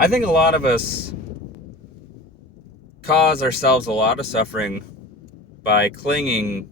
I think a lot of us cause ourselves a lot of suffering by clinging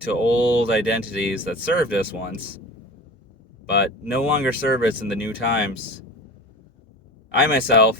to old identities that served us once, but no longer serve us in the new times. I myself,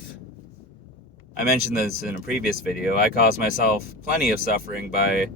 I mentioned this in a previous video, I caused myself plenty of suffering by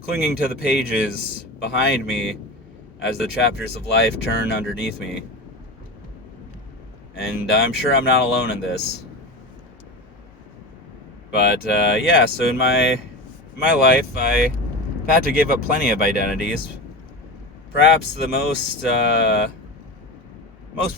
clinging to the pages behind me as the chapters of life turn underneath me. And I'm sure I'm not alone in this. But yeah, so in my life, I've had to give up plenty of identities. Perhaps the most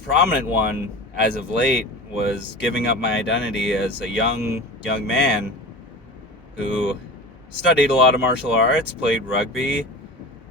prominent one as of late was giving up my identity as a young man who studied a lot of martial arts, played rugby,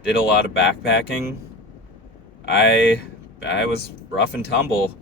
did a lot of backpacking. I I was rough and tumble,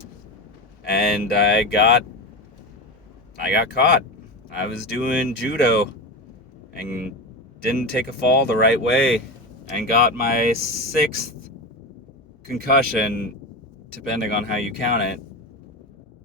and I got caught. I was doing judo and didn't take a fall the right way and got my sixth concussion, depending on how you count it.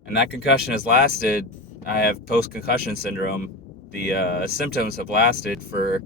And that concussion has lasted. I have post-concussion syndrome. The symptoms have lasted for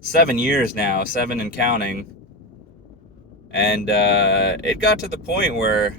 7 years now, 7 and counting. And it got to the point where,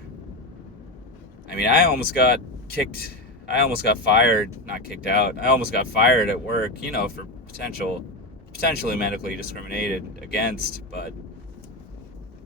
I mean, I almost got kicked. I almost got fired, not kicked out. I almost got fired at work, for potentially medically discriminated against. But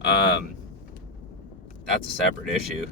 um, that's a separate issue.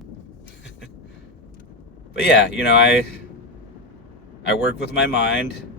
But yeah, I work with my mind.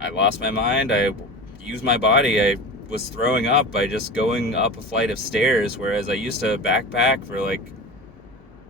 I lost my mind. I used my body. I was throwing up by just going up a flight of stairs, whereas I used to backpack for like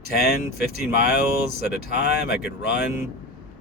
10, 15 miles at a time. I could run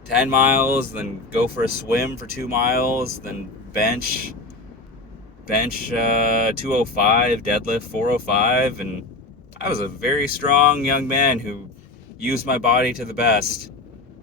10 miles, then go for a swim for 2 miles, then bench 205, deadlift 405, and I was a very strong young man who used my body to the best,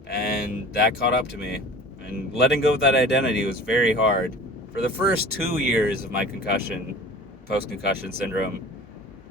and that caught up to me. And letting go of that identity was very hard. For the first 2 years of my post-concussion syndrome,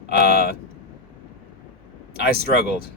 uh, I struggled.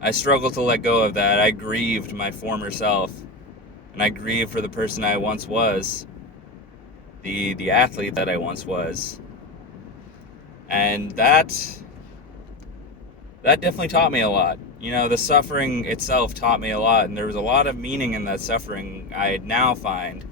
I struggled to let go of that. I grieved my former self, and I grieved for the person I once was, the athlete that I once was, and that definitely taught me a lot. The suffering itself taught me a lot, and there was a lot of meaning in that suffering I now find,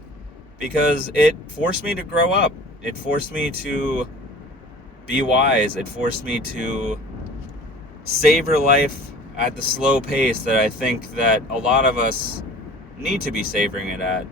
because it forced me to grow up. It forced me to be wise. It forced me to savor life at the slow pace that I think that a lot of us need to be savoring it at.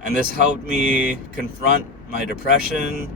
And this helped me confront my depression,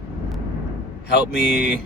helped me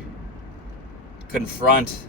confront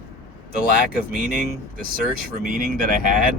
the lack of meaning, the search for meaning that I had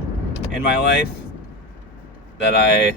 in my life, that I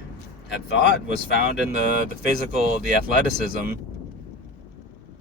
had thought was found in the physical, the athleticism,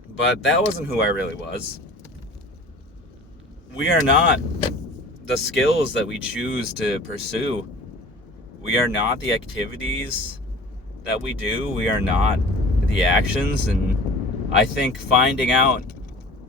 but that wasn't who I really was. We are not the skills that we choose to pursue. We are not the activities that we do. We are not the actions, and I think finding out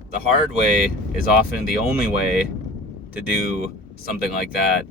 the hard way is often the only way to do something like that.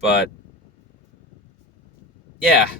But yeah,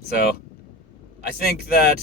so I think that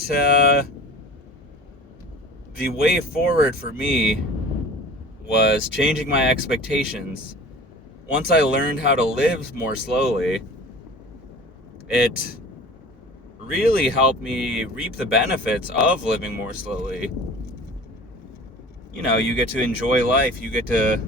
the way forward for me was changing my expectations. Once I learned how to live more slowly, it really helped me reap the benefits of living more slowly. You get to enjoy life. You get to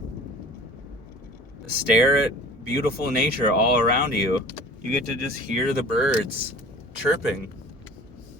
stare at beautiful nature all around you. You get to just hear the birds chirping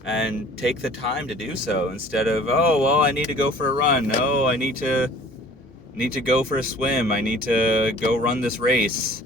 and take the time to do so, instead of, oh, well, I need to go for a run. Oh, I need to go for a swim. I need to go run this race.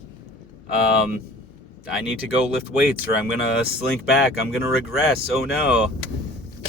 I need to go lift weights, or I'm going to slink back. I'm going to regress. Oh no.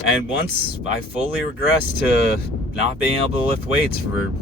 And once I fully regressed to not being able to lift weights for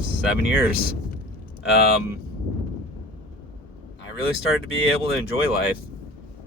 7 years, I really started to be able to enjoy life.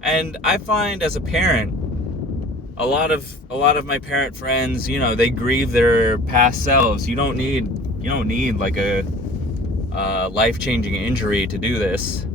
And I find, as a parent, a lot of my parent friends, they grieve their past selves. You don't need like life-changing injury to do this.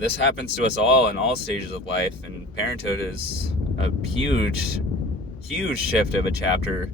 This happens to us all in all stages of life, and parenthood is a huge, huge shift of a chapter.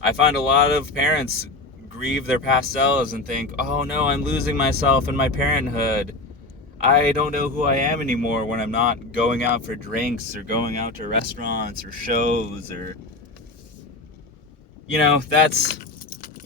I find a lot of parents grieve their past selves and think, oh no, I'm losing myself in my parenthood. I don't know who I am anymore when I'm not going out for drinks or going out to restaurants or shows or... that's...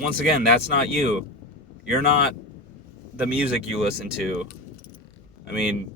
Once again, that's not you. You're not the music you listen to. I mean,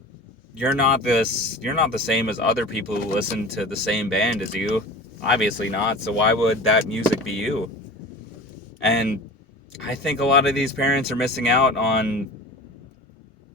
you're not the same as other people who listen to the same band as you. Obviously not, so why would that music be you? And I think a lot of these parents are missing out on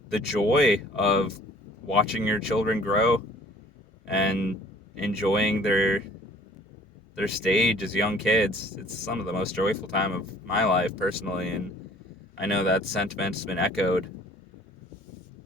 the joy of watching your children grow and enjoying their stage as young kids. It's some of the most joyful time of my life personally, and I know that sentiment's been echoed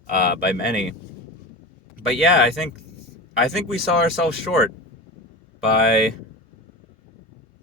by many. But yeah, I think we sell ourselves short by...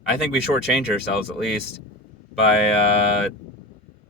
I think we shortchange ourselves, at least, by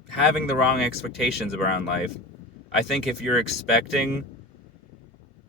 having the wrong expectations around life. I think if you're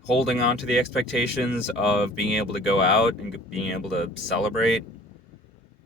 holding on to the expectations of being able to go out and being able to celebrate,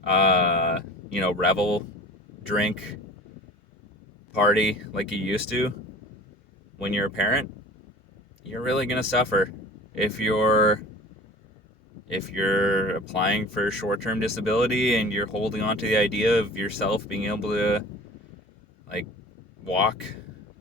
revel, drink, party like you used to when you're a parent, you're really going to suffer. If you're applying for short-term disability and you're holding on to the idea of yourself being able to walk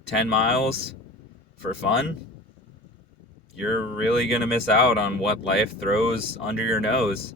10 miles for fun, you're really going to miss out on what life throws under your nose.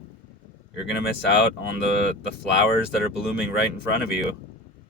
You're going to miss out on the flowers that are blooming right in front of you.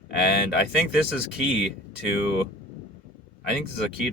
And I think this is a key to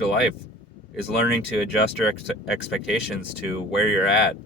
life, is learning to adjust your expectations to where you're at.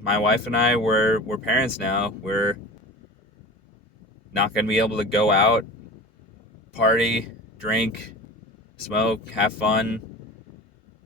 My wife and I, we're parents now. We're not going to be able to go out, party, drink, smoke, have fun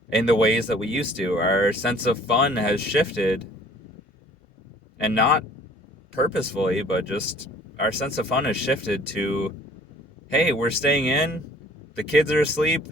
in the ways that we used to. Our sense of fun has shifted, and not purposefully, but just our sense of fun has shifted to, hey, we're staying in, the kids are asleep,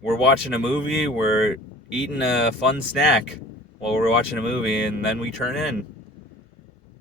we're watching a movie, we're eating a fun snack while we're watching a movie, and then we turn in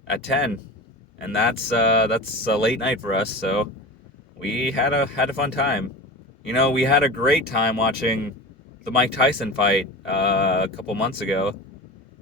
at 10, and that's a late night for us. So we had a fun time. We had a great time watching the Mike Tyson fight a couple months ago,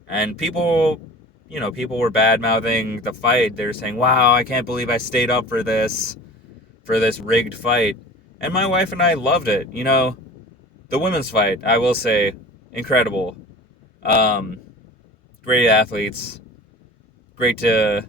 and people were bad mouthing the fight. They're saying, "Wow, I can't believe I stayed up for this rigged fight." And my wife and I loved it. The women's fight, I will say, incredible. Great athletes. Great to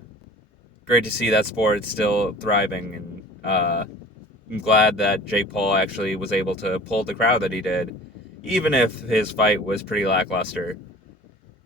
see that sport still thriving, and I'm glad that Jake Paul actually was able to pull the crowd that he did, even if his fight was pretty lackluster.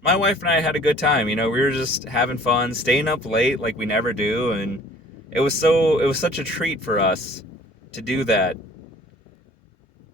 My wife and I had a good time. We were just having fun, staying up late like we never do, and it was such a treat for us to do that.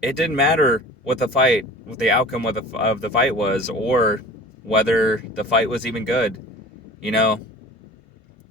It didn't matter what the outcome of the fight was, or whether the fight was even good.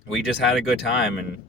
We just had a good time, and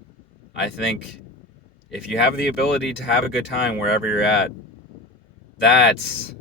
I think if you have the ability to have a good time wherever you're at, that's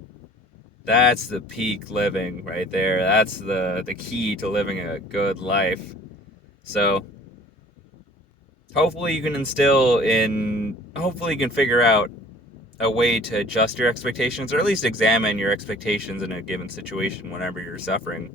the peak living right there. That's the key to living a good life. So hopefully you can figure out a way to adjust your expectations, or at least examine your expectations in a given situation whenever you're suffering.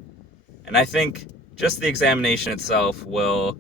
And I think just the examination itself will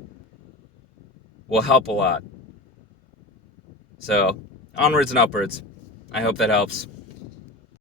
help a lot. So, onwards and upwards. I hope that helps.